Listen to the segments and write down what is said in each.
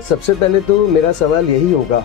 सबसे पहले तो मेरा सवाल यही होगा,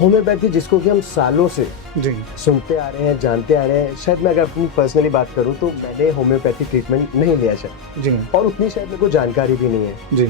होम्योपैथी जिसको कि हम सालों से जी, सुनते आ रहे हैं, जानते आ रहे हैं। शायद मैं अगर अपनी पर्सनली बात करूं तो मैंने होम्योपैथी ट्रीटमेंट नहीं लिया शायद, जी, और उतनी शायद मेरे को जानकारी भी नहीं है। जी।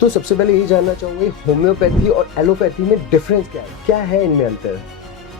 तो सबसे पहले यही जानना चाहूंगा, होम्योपैथी और एलोपैथी में डिफरेंस क्या है इनमें अंतर?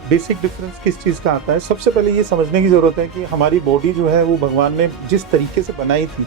बेसिक डिफरेंस किस चीज़ का आता है? सबसे पहले ये समझने की ज़रूरत है कि हमारी बॉडी जो है वो भगवान ने जिस तरीके से बनाई थी,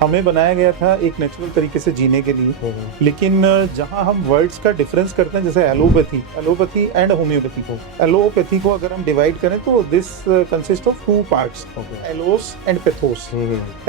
हमें बनाया गया था एक नेचुरल तरीके से जीने के लिए। लेकिन जहाँ हम वर्ड्स का डिफरेंस करते हैं, जैसे एलोपैथी एंड होम्योपैथी को अगर हम डिवाइड करें तो this consist of two parts, allos and pathos.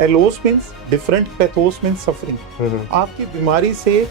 Allos means different, pathos means suffering. आपकी बीमारी से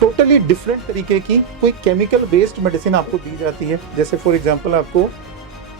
टोटली डिफरेंट तरीके की कोई केमिकल बेस्ड मेडिसिन आपको दी जाती है। जैसे फॉर एग्जांपल आपको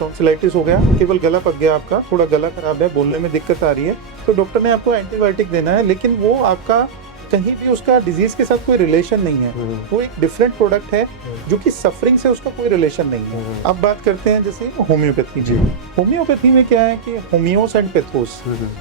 टॉन्सिलाइटिस हो गया, केवल गला पक गया, आपका थोड़ा गला खराब है, बोलने में दिक्कत आ रही है, तो डॉक्टर ने आपको एंटीबायोटिक देना है, लेकिन वो आपका कहीं भी उसका डिजीज के साथ कोई रिलेशन नहीं है। वो एक डिफरेंट प्रोडक्ट है जो कि सफरिंग से उसका कोई रिलेशन नहीं है। अब बात करते हैं जैसे होम्योपैथी। जी। होम्योपैथी में क्या है कि homoios and pathos.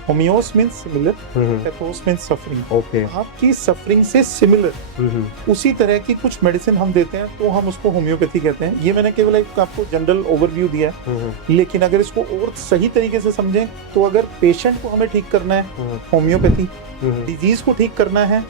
Homoios means similar, pathos means suffering. Okay. आपकी सफरिंग से सिमिलर उसी तरह की कुछ मेडिसिन हम देते हैं, तो हम उसको होम्योपैथी कहते हैं। ये मैंने केवल एक आपको जनरल ओवरव्यू दिया है, लेकिन अगर इसको और सही तरीके से समझें तो अगर पेशेंट को हमें ठीक करना है होम्योपैथी, डिजीज को ठीक करना है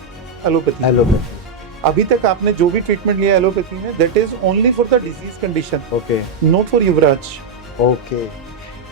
एलोपैथी। अभी तक आपने जो भी ट्रीटमेंट लिया एलोपैथी में, that is only for the disease condition, okay, not for Yuvraj. Okay.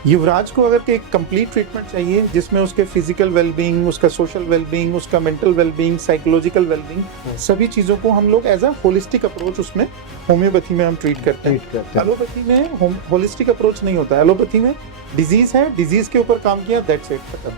Yuvraj को अगर एक कंप्लीट ट्रीटमेंट चाहिए जिसमें उसके फिजिकल वेलबींग, उसका सोशल वेलबींग, उसका मेंटल वेलबींग, साइकोलॉजिकल वेलबींग, सभी चीजों को हम लोग एज अ होलिस्टिक अप्रोच उसमें होम्योपैथी में हम ट्रीट करते हैं। एलोपैथी में होलिस्टिक अप्रोच नहीं होता। एलोपैथी में डिजीज है, डिजीज के ऊपर काम किया, दैट्स इट, खत्म।